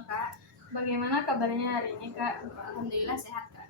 Malam Kak. Bagaimana kabarnya hari ini, Kak? Alhamdulillah sehat Kak.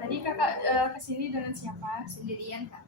Tadi Kakak kesini dengan siapa? Sendirian Kak.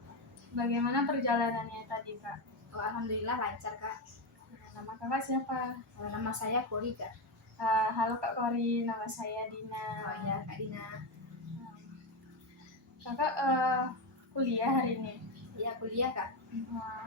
Bagaimana perjalanannya tadi, Kak? Oh, Alhamdulillah lancar Kak. Nama Kakak siapa? Nama saya Kori Kak. Halo Kak Kori, nama saya Dina. Oh ya Kak Dina. Kakak kuliah hari ini? Iya kuliah Kak.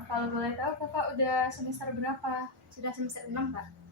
Kalau boleh tahu Kakak udah semester berapa? Sudah semester 6 Kak.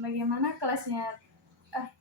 Bagaimana kelasnya?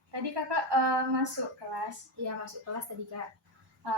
Tadi Kakak masuk kelas. Iya masuk kelas tadi Kak.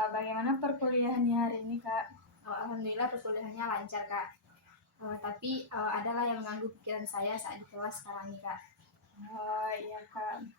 Bagaimana perkuliahannya hari ini, Kak? Oh, Alhamdulillah perkuliahannya lancar Kak. Tapi adalah yang mengganggu pikiran saya saat di kelas sekarang ini Kak. Oh iya Kak.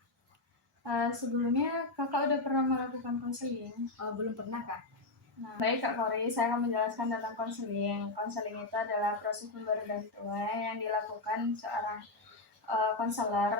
Sebelumnya Kakak udah pernah melakukan konseling? Belum pernah Kak. Baik Kak Kori, saya akan menjelaskan tentang konseling. Konseling itu adalah proses pemberian tua yang dilakukan seorang konselor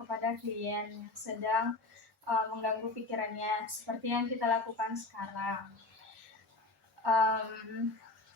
kepada klien yang sedang mengganggu pikirannya, seperti yang kita lakukan sekarang.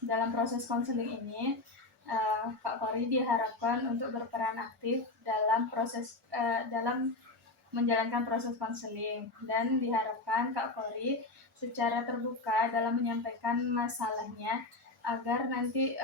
Dalam proses konseling ini, Kak Kori diharapkan untuk berperan aktif dalam proses dalam menjalankan proses konseling, dan diharapkan Kak Kori secara terbuka dalam menyampaikan masalahnya agar nanti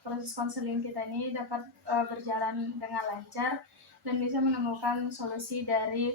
proses konseling kita ini dapat berjalan dengan lancar dan bisa menemukan solusi dari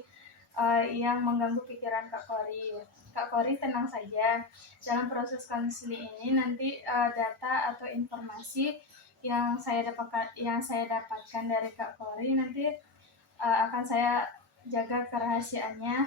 yang mengganggu pikiran Kak Kori. Kak Kori tenang saja, dalam proses konseling ini nanti data atau informasi yang saya dapatkan dari Kak Kori nanti akan saya jaga kerahasiaannya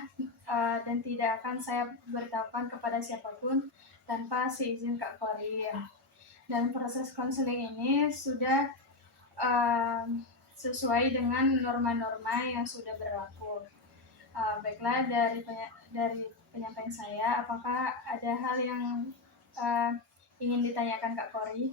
dan tidak akan saya beritahukan kepada siapapun tanpa seizin Kak Kori. Dan proses konseling ini sudah sesuai dengan norma-norma yang sudah berlaku. Baiklah, dari penyampaian saya, apakah ada hal yang ingin ditanyakan Kak Kori?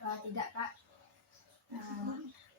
Tidak Kak.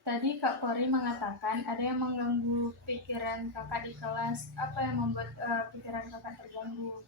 Tadi Kak Kori mengatakan ada yang mengganggu pikiran Kakak di kelas. Apa yang membuat pikiran Kakak terganggu?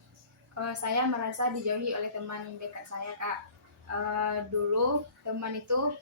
Saya merasa dijauhi oleh teman dekat saya Kak. Dulu teman itu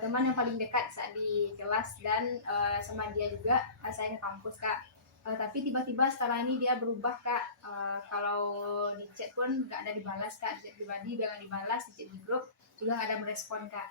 teman yang paling dekat saat di kelas, dan sama dia juga saya ke kampus Kak. Tapi tiba-tiba sekarang ini dia berubah Kak. Kalau di chat pun nggak ada dibalas Kak, di chat pribadi udah nggak dibalas, di chat di grup juga nggak ada merespon Kak.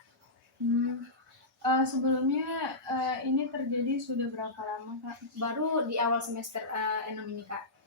Sebelumnya ini terjadi sudah berapa lama Kak? Baru di awal semester 6 ini Kak.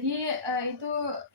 Jadi itu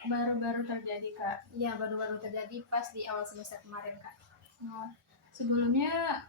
baru-baru terjadi Kak? Iya baru-baru terjadi pas di awal semester kemarin Kak. Sebelumnya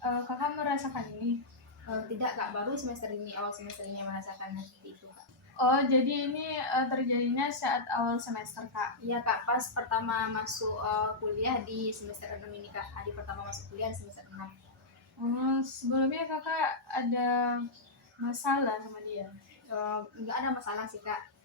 Kakak merasakan ini? Tidak Kak, baru semester ini, awal semester ini merasakan seperti itu Kak. Oh, jadi ini terjadinya saat awal semester Kak? Iya Kak, pas pertama masuk kuliah di semester 6 ini Kak. Hari pertama masuk kuliah semester 6. Sebelumnya Kakak ada masalah sama dia? Nggak ada masalah sih Kak.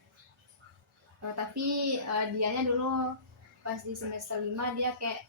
Tapi dianya dulu pas di semester 5 dia kayak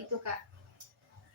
itu Kak,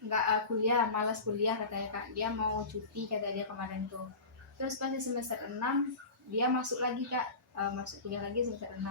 nggak kuliah, malas kuliah katanya Kak. Dia mau cuti kata dia kemarin tuh. Terus pas di semester 6 dia masuk lagi Kak, masuk kuliah lagi semester 6.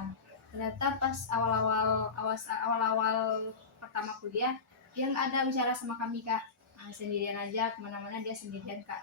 Ternyata pas awal-awal pertama kuliah dia nggak ada bicara sama kami Kak. Sendirian aja, kemana-mana dia sendirian Kak.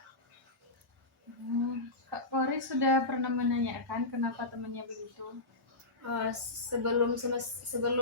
Kak Kori sudah pernah menanyakan kenapa temannya begitu? Sebelum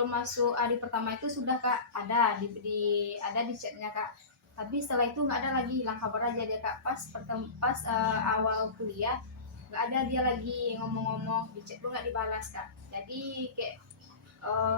masuk hari pertama itu sudah Kak, ada di chatnya Kak. Tapi setelah itu nggak ada lagi, hilang kabar aja dia Kak. Pas awal kuliah nggak ada dia lagi ngomong-ngomong, di chat pun nggak dibalas Kak. Jadi kayak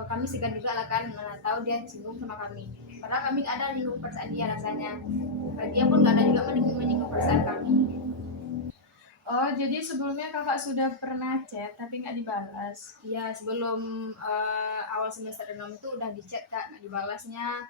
kami segan juga lah kan, mana tahu dia singgung sama kami. Padahal kami nggak ada menyinggung perasaan dia rasanya. Dia pun nggak ada juga menyinggung perasaan kami. Oh, jadi sebelumnya Kakak sudah pernah chat tapi nggak dibalas? Iya, sebelum awal semester 6 itu udah di chat Kak, nggak dibalasnya.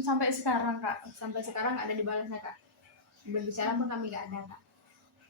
Sampai sekarang Kak? Sampai sekarang nggak ada dibalasnya Kak. Berbicara pun kami nggak ada Kak.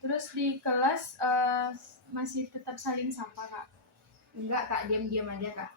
Terus di kelas masih tetap saling sapa Kak? Enggak Kak, diam-diam aja Kak.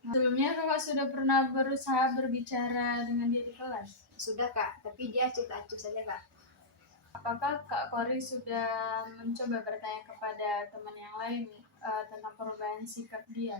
Sebelumnya Kakak sudah pernah berusaha berbicara dengan dia di kelas? Sudah Kak, tapi dia acuh-acuh saja Kak. Apakah Kak Kori sudah mencoba bertanya kepada teman yang lain tentang perubahan sikap dia?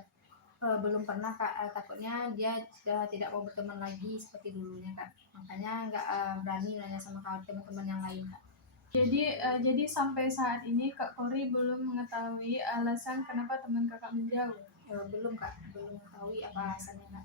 Belum pernah kak. Takutnya dia sudah tidak mau berteman lagi seperti dulunya kak, makanya nggak berani nanya sama teman-teman yang lain kak. Jadi sampai saat ini Kak Kori belum mengetahui alasan kenapa teman kakak menjauh. Belum kak, belum mengetahui apa alasannya kak.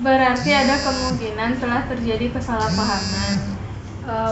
Berarti ada kemungkinan telah terjadi kesalahpahaman.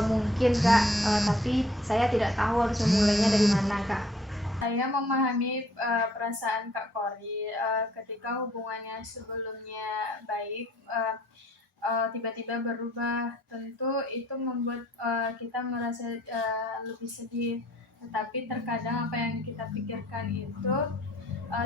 Mungkin kak, tapi saya tidak tahu harus memulainya dari mana kak. Saya memahami perasaan Kak Kori ketika hubungannya sebelumnya baik, tiba-tiba berubah. Tentu itu membuat kita merasa lebih sedih. Tetapi terkadang apa yang kita pikirkan itu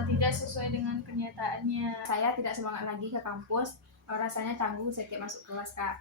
tidak sesuai dengan kenyataannya. Saya tidak semangat lagi ke kampus, rasanya canggung setiap masuk kelas kak.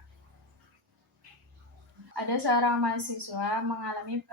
Ada seorang mahasiswa mengalami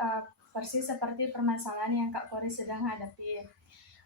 persis seperti permasalahan yang Kak Kori sedang hadapi.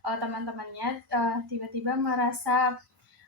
Teman-temannya tiba-tiba merasa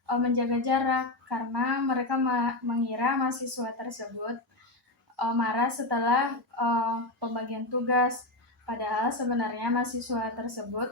menjaga jarak karena mereka mengira mahasiswa tersebut marah setelah pembagian tugas. Padahal sebenarnya mahasiswa tersebut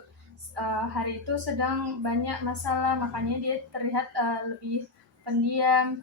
hari itu sedang banyak masalah, makanya dia terlihat lebih pendiam.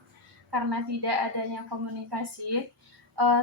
Karena tidak adanya komunikasi,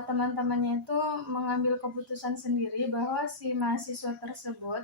teman-temannya itu mengambil keputusan sendiri bahwa si mahasiswa tersebut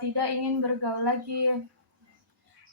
tidak ingin bergaul lagi.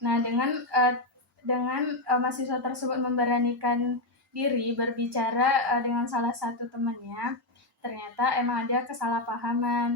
Nah, dengan mahasiswa tersebut memberanikan diri berbicara dengan salah satu temannya, ternyata emang ada kesalahpahaman.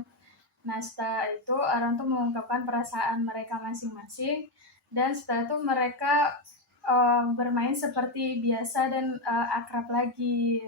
Nah, setelah itu orang tuh mengungkapkan perasaan mereka masing-masing, dan setelah itu mereka bermain seperti biasa dan akrab lagi.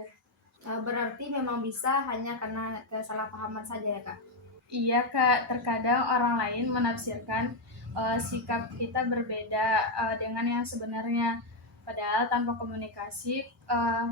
Berarti memang bisa hanya karena kesalahpahaman saja ya kak? Iya Kak, terkadang orang lain menafsirkan sikap kita berbeda dengan yang sebenarnya. Padahal tanpa komunikasi,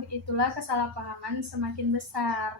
itulah kesalahpahaman semakin besar.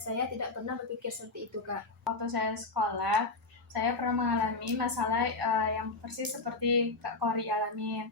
Saya tidak pernah berpikir seperti itu kak. Waktu saya sekolah, saya pernah mengalami masalah yang persis seperti Kak Kori alami.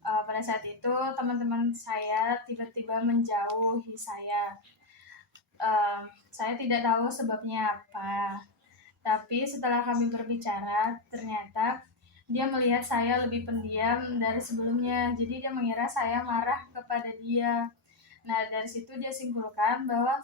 Pada saat itu teman-teman saya tiba-tiba menjauhi saya. Saya tidak tahu sebabnya apa. Tapi setelah kami berbicara, ternyata dia melihat saya lebih pendiam dari sebelumnya. Jadi dia mengira saya marah kepada dia. Nah, dari situ dia simpulkan bahwa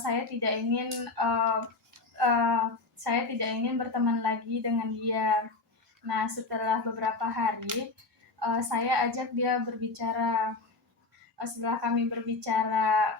saya tidak ingin berteman lagi dengan dia. Nah, setelah beberapa hari, saya ajak dia berbicara. Setelah kami berbicara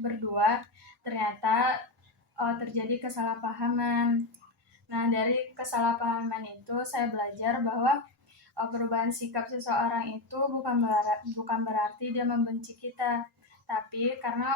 berdua, ternyata terjadi kesalahpahaman. Nah, dari kesalahpahaman itu saya belajar bahwa perubahan sikap seseorang itu bukan berarti dia membenci kita, tapi karena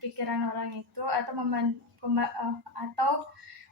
pikiran orang itu atau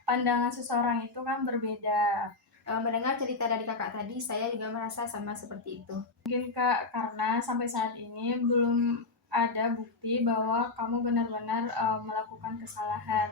pandangan seseorang itu kan berbeda. Mendengar cerita dari kakak tadi, saya juga merasa sama seperti itu. Mungkin Kak, karena sampai saat ini belum ada bukti bahwa kamu benar-benar melakukan kesalahan.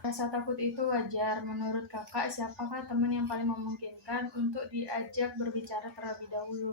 Rasa takut itu wajar. Menurut kakak, siapakah teman yang paling memungkinkan untuk diajak berbicara terlebih dahulu?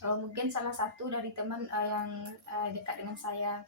Mungkin salah satu dari teman yang dekat dengan saya.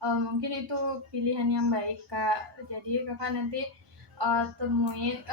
Mungkin itu pilihan yang baik Kak. Jadi kakak nanti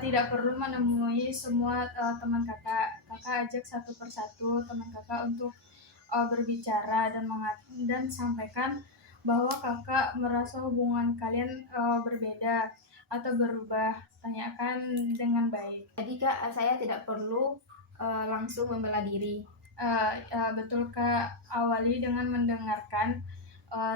tidak perlu menemui semua teman kakak. Kakak ajak satu persatu teman kakak untuk berbicara dan sampaikan bahwa kakak merasa hubungan kalian berbeda atau berubah. Tanyakan dengan baik. Jadi kak, saya tidak perlu langsung membela diri. Betul Kak, awali dengan mendengarkan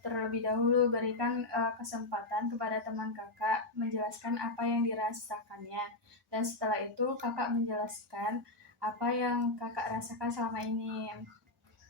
terlebih dahulu. Berikan kesempatan kepada teman kakak menjelaskan apa yang dirasakannya, dan setelah itu kakak menjelaskan apa yang kakak rasakan selama ini.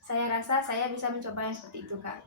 Saya rasa saya bisa mencoba yang seperti itu kak.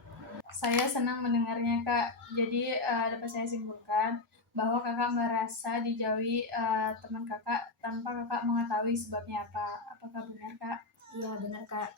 Saya senang mendengarnya Kak. Jadi dapat saya simpulkan bahwa kakak merasa dijauhi teman kakak tanpa kakak mengetahui sebabnya apa. Apakah benar Kak? Iya benar kak.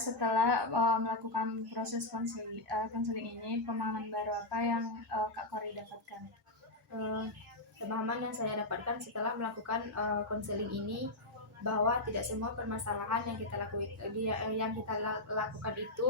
Setelah melakukan proses konseling ini, pemahaman baru apa yang Kak Kori dapatkan? Pemahaman yang saya dapatkan setelah melakukan konseling ini, bahwa tidak semua permasalahan yang kita lakukan itu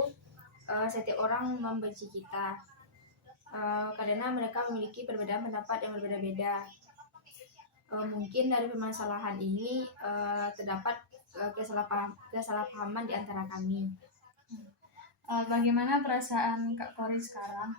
setiap orang membenci kita, karena mereka memiliki perbedaan pendapat yang berbeda-beda. mungkin dari permasalahan ini terdapat kesalahpahaman di antara kami. Bagaimana perasaan Kak Kori sekarang?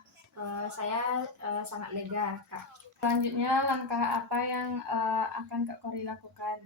Saya sangat lega, Kak. Selanjutnya, langkah apa yang akan Kak Kori lakukan?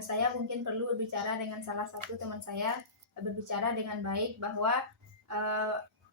Saya mungkin perlu berbicara dengan salah satu teman saya, berbicara dengan baik bahwa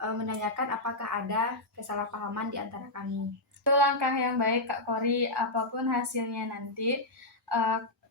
menanyakan apakah ada kesalahpahaman di antara kami. Itu langkah yang baik Kak Kori, apapun hasilnya nanti,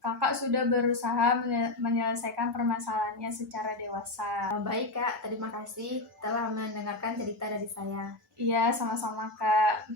Kakak sudah berusaha menyelesaikan permasalahannya secara dewasa. Baik Kak, terima kasih telah mendengarkan cerita dari saya. Iya, sama-sama Kak.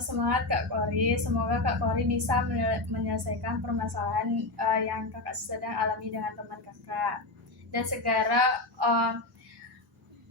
Semangat Kak Kori, semoga Kak Kori bisa menyelesaikan permasalahan yang Kakak sedang alami dengan teman Kakak, dan segera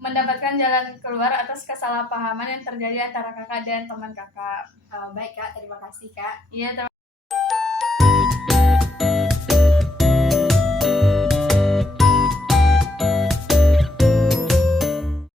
mendapatkan jalan keluar atas kesalahpahaman yang terjadi antara Kakak dan teman Kakak. Baik Kak, terima kasih Kak. Iya,